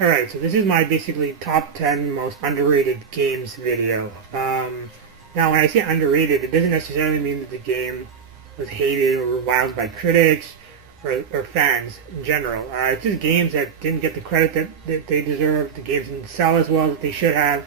Alright, so this is my basically top 10 most underrated games video. Now when I say underrated, it doesn't necessarily mean that the game was hated or reviled by critics or fans in general. It's just games that didn't get the credit that they deserved, the games didn't sell as well as they should have,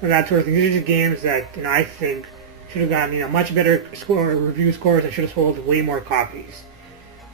and that sort of thing. These are just games that I think should have gotten much better review scores and should have sold way more copies.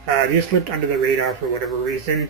They just slipped under the radar for whatever reason.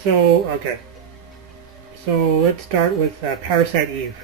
So, okay. So let's start with Parasite Eve.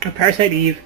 Parasite Eve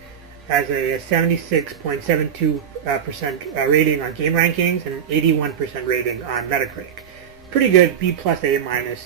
has a 76.72% rating on Game Rankings and 81% rating on Metacritic. Pretty good, B+, A-.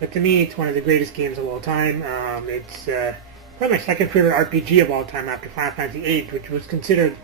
But to me, it's one of the greatest games of all time. It's probably my second favorite RPG of all time after Final Fantasy VIII, which was considered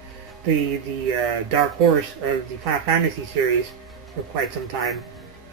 the dark horse of the Final Fantasy series for quite some time.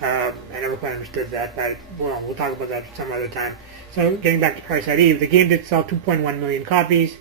I never quite understood that, but well, we'll talk about that some other time. So getting back to Parasite Eve, the game did sell 2.1 million copies,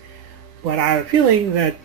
but I have a feeling that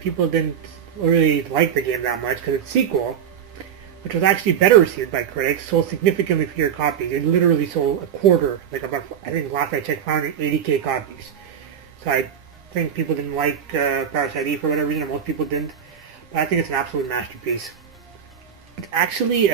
people didn't really like the game that much because its sequel, which was actually better received by critics, sold significantly fewer copies. It literally sold a quarter, like about, I think last I checked, 480,000 copies. So I think people didn't like Parasite Eve for whatever reason, or most people didn't, but I think it's an absolute masterpiece. It's actually...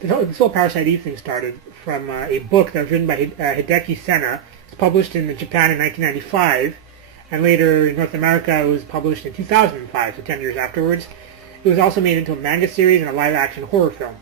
This whole Parasite Eve thing started from a book that was written by Hideki Senna. It's published in Japan in 1995, and later in North America it was published in 2005, so 10 years afterwards. It was also made into a manga series and a live-action horror film.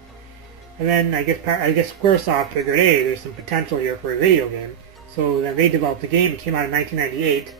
And then I guess Squaresoft figured, hey, there's some potential here for a video game. So then they developed the game. It came out in 1998,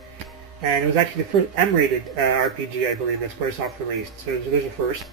and it was actually the first M-rated RPG, I believe, that Squaresoft released. So there's a first.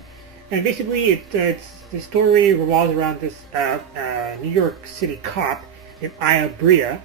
And basically, the story revolves around this New York City cop named Aya Brea, I'm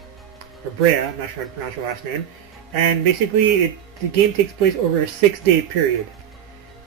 not sure how to pronounce her last name. And basically, the game takes place over a 6-day period.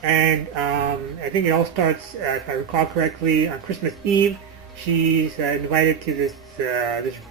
And I think it all starts, if I recall correctly, on Christmas Eve. She's invited to this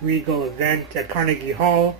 regal event at Carnegie Hall,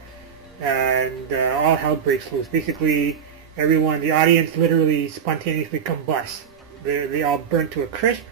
and all hell breaks loose. Basically, the audience literally spontaneously combusts. They all burn to a crisp,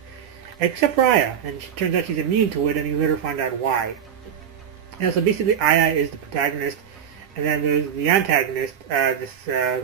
except for Aya, and it turns out she's immune to it, and you later find out why. So basically Aya is the protagonist, and then there's the antagonist, this I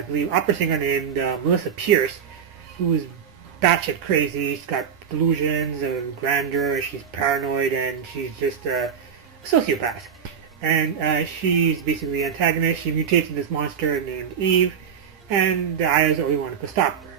believe opera singer named Melissa Pierce, who is batshit crazy. She's got delusions of grandeur, she's paranoid, and she's just a sociopath. And she's basically the antagonist. She mutates into this monster named Eve, and Aya's the only one who can stop her.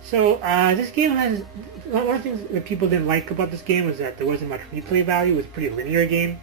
So this game has, one of the things that people didn't like about this game was that there wasn't much replay value. It was a pretty linear game.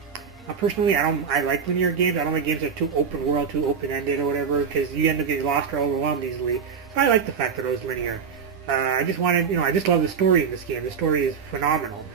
Personally, I like linear games. I don't like games that are too open world, too open-ended or whatever, because you end up getting lost or overwhelmed easily. So I like the fact that it was linear. I just love the story in this game. The story is phenomenal.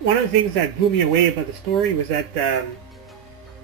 One of the things that blew me away about the story was that the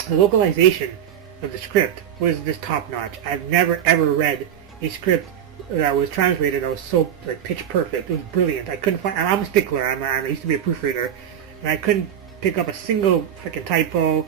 localization of the script was just top-notch. I've never ever read a script that was translated that was so pitch perfect. It was brilliant. I couldn't find. I'm a stickler. I used to be a proofreader, and I couldn't pick up a single freaking typo,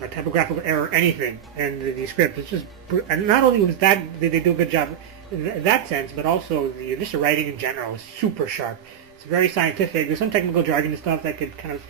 a typographical error, anything in the script. It's just, and not only was that did they do a good job in that sense, but also just the writing in general is super sharp. It's very scientific. There's some technical jargon and stuff that could kind of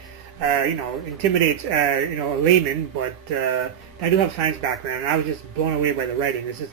intimidate a layman, but I do have a science background, and I was just blown away by the writing. This is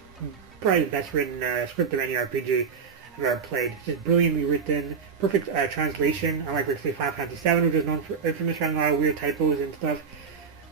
probably the best written script of any RPG I've ever played. It's just brilliantly written, perfect translation. Unlike, let's say, Final Fantasy VII, which is known for infamous for having a lot of weird typos and stuff.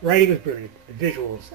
Writing was brilliant. The visuals,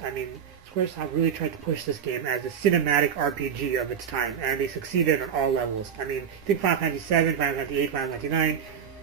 Squaresoft really tried to push this game as a cinematic RPG of its time, and they succeeded on all levels. Think Final Fantasy VII, Final Fantasy VIII, Final Fantasy IX.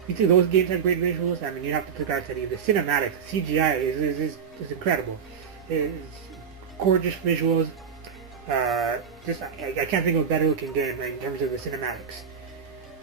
You think those games had great visuals? You have to pick out that the cinematics, CGI is incredible. It's gorgeous visuals. I can't think of a better looking game in terms of the cinematics.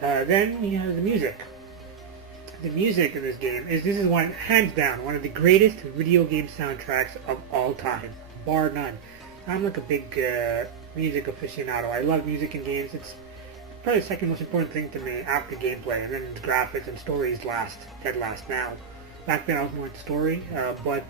Then you have the music. The music in this game is hands down one of the greatest video game soundtracks of all time, bar none. I'm like a big music aficionado. I love music in games. It's probably the second most important thing to me after gameplay, and then graphics and stories dead last now. Back then I was more into story, but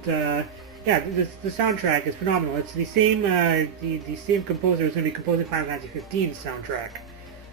yeah, the soundtrack is phenomenal. It's the same composer who's going to be composing Final Fantasy 15's soundtrack.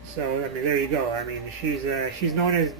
So I mean, there you go. I mean, she's known as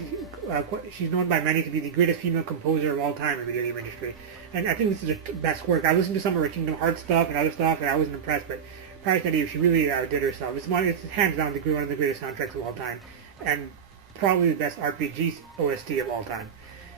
she's known by many to be the greatest female composer of all time in the video game industry, and I think this is her best work. I listened to some of her Kingdom Hearts stuff and other stuff, and I wasn't impressed. But Parasite Eve, she really outdid herself. It's hands down one of the greatest soundtracks of all time, and probably the best RPG OST of all time.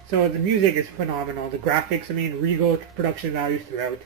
So the music is phenomenal. The graphics, I mean, regal production values throughout.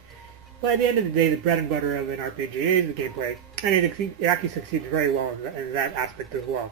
But at the end of the day, the bread and butter of an RPG is the gameplay, and it actually succeeds very well in that aspect as well.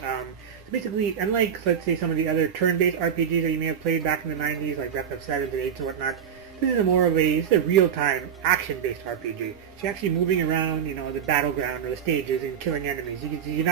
So basically, unlike, let's say, some of the other turn-based RPGs that you may have played back in the 90s, like FF7 and 8 and whatnot, this is a real-time, action-based RPG. So you're actually moving around, you know, the battleground or the stages and killing enemies. You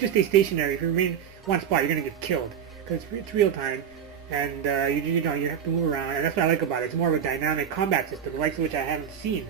just stay stationary. If you remain one spot, you're going to get killed, because it's real-time. And you have to move around, and that's what I like about it. It's more of a dynamic combat system, the likes of which I haven't seen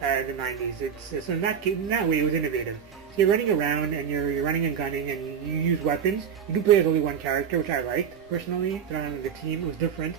in the 90s. So in that way, it was innovative. So you're running around, and you're running and gunning, and you use weapons. You do play as only one character, which I liked personally. The team was different,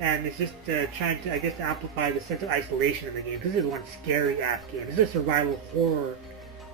and it's just trying to, I guess, to amplify the sense of isolation in the game. This is one scary ass game. This is a survival horror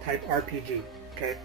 type RPG. Okay,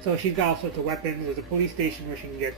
so she's got all sorts of weapons. There's a police station where she can get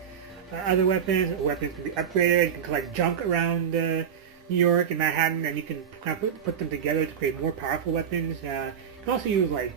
other weapons. Weapons can be upgraded. You can collect junk around New York and Manhattan, and you can kind of put them together to create more powerful weapons. You can also use like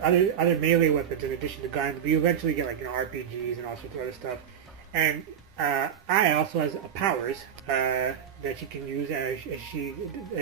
other melee weapons in addition to guns. But you eventually get like RPGs and all sorts of other stuff. And Aya also has powers that she can use as she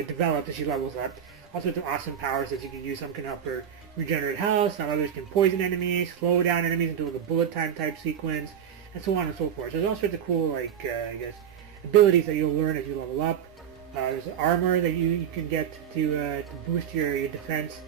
develops, as she levels up. All sorts of awesome powers that she can use. Some can help her regenerate health, some others can poison enemies, slow down enemies into like a bullet time type sequence, and so on and so forth. So there's all sorts of cool, like, I guess, abilities that you'll learn as you level up. There's armor that you can get to boost your defense.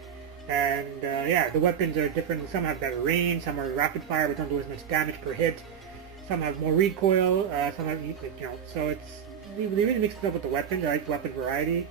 And yeah, the weapons are different. Some have better range, some are rapid fire but don't do as much damage per hit. Some have more recoil, some have, so they really mixed it up with the weapons. I like the weapon variety.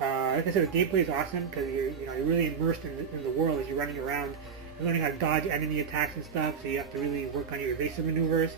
Like I said, the gameplay is awesome because you're really immersed in the world as you're running around. You're learning how to dodge enemy attacks and stuff, so you have to really work on your evasive maneuvers,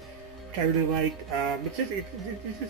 which I really liked.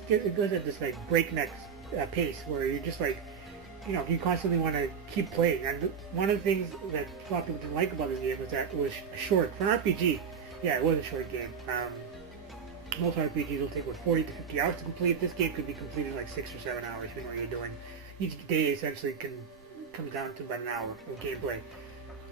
It goes at this like breakneck pace where you're just like, you constantly want to keep playing. And one of the things that a lot of people didn't like about this game was that it was short. For an RPG, yeah, it was a short game. Most RPGs will take 40 to 50 hours to complete. This game could be completed in like 6 or 7 hours, depending on what you're doing. Each day essentially comes down to about an hour of gameplay.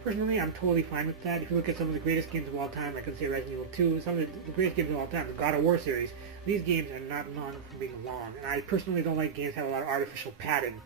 Personally, I'm totally fine with that. If you look at some of the greatest games of all time, I could say Resident Evil 2, some of the greatest games of all time, the God of War series, these games are not known for being long. And I personally don't like games that have a lot of artificial padding.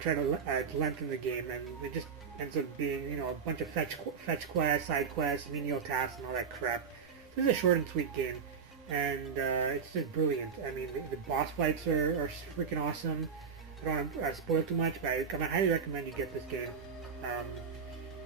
Try to lengthen the game, and it just ends up being, a bunch of fetch quests, side quests, menial tasks, and all that crap. This is a short and sweet game, and it's just brilliant. I mean, the boss fights are freaking awesome. I don't want to spoil too much, but I highly recommend you get this game.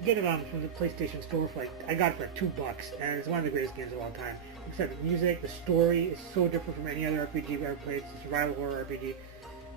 You get it from the PlayStation Store for I got it for $2, and it's one of the greatest games of all time. Except the music, the story is so different from any other RPG I've ever played. It's a survival horror RPG.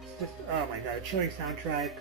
It's just, oh my god, a chilling soundtrack,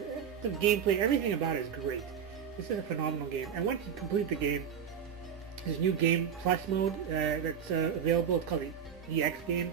the gameplay, everything about it is great. This is a phenomenal game, and once you complete the game, there's a new Game Plus mode that's available. It's called the EX game.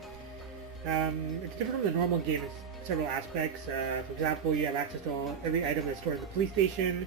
It's different from the normal game in several aspects. For example, you have access to every item that's stored in the police station.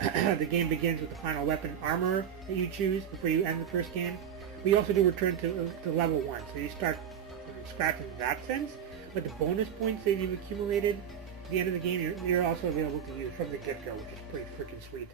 The game begins with the final weapon armor that you choose before you end the first game. But you also do return to level 1, so you start from scratch in that sense. But the bonus points that you've accumulated at the end of the game, you're also available to use from the get-go, which is pretty freaking sweet.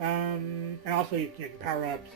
And also you can power-ups,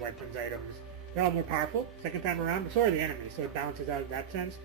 weapons, items. They're all more powerful second time around, but so are the enemies, so it balances out in that sense.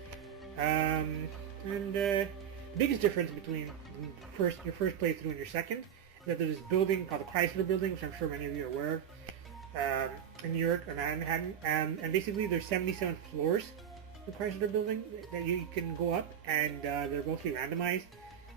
The biggest difference between your first playthrough and your second is that there's this building called the Chrysler Building, which I'm sure many of you are aware of, in New York or Manhattan, and basically there's 77 floors of the Chrysler Building that you can go up, and they're mostly randomized.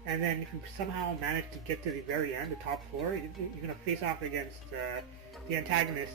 And then if you somehow manage to get to the very end, the top floor, you're going to face off against the antagonist.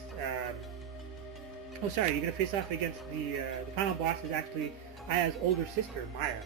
You're going to face off against the final boss is actually Aya's older sister, Maya,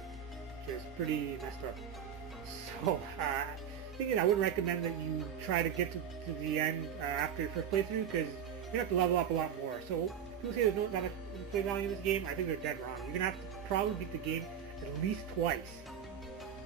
which is pretty messed up. So, I wouldn't recommend that you try to get to the end after your first playthrough, because you're going to have to level up a lot more. So, people say there's not much play value in this game. I think they're dead wrong. You're going to have to probably beat the game at least twice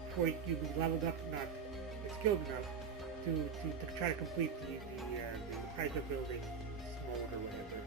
before you be leveled up enough, skilled enough to try to complete the price of building small or whatever.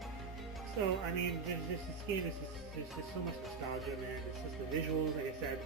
So, I mean, this game is there's just so much nostalgia, man. It's just the visuals, like I said.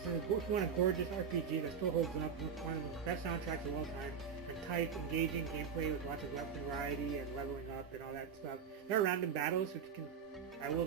If you want a gorgeous RPG that still holds up, one of the best soundtracks of all time, and tight, engaging gameplay with lots of weapon variety and leveling up and all that stuff. There are random battles, which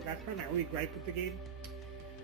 that's probably my only gripe with the game.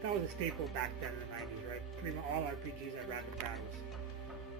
That was a staple back then in the 90s, right? Pretty much all RPGs had random battles.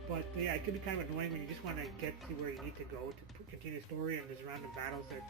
But yeah, it can be kind of annoying when you just want to get to where you need to go to continue the story, and there's random battles that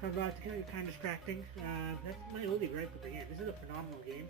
come about. It's kind of distracting. That's my only gripe with the game. This is a phenomenal game.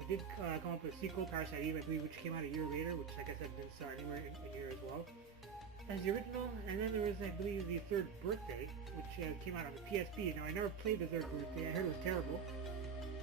They did come up with a sequel, Parasite Eve, I believe, which came out a year later, which, like I said, didn't sell anywhere in here as well as the original. And then there was, I believe, the third birthday, which came out on the PSP. Now, I never played the third birthday. I heard it was terrible.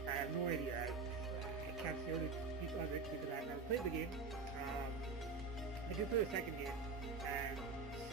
I have no idea. I can't say really speak of it because I never played the game. I did play the second game, and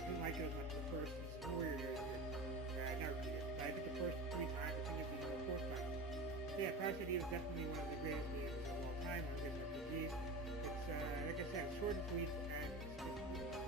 didn't like it as much as the first. It's more weird. I never beat it. But I did the first 3 times. I think it'd be the 4th time. So yeah, Parasite Eve is definitely one of the greatest games of all time. One of the greatest RPGs. It's, like I said, short and sweet, and the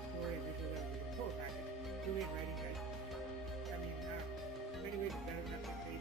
story, visual, everything, the total package. Brilliant writing, guys. I mean, in many ways it's better than FF8.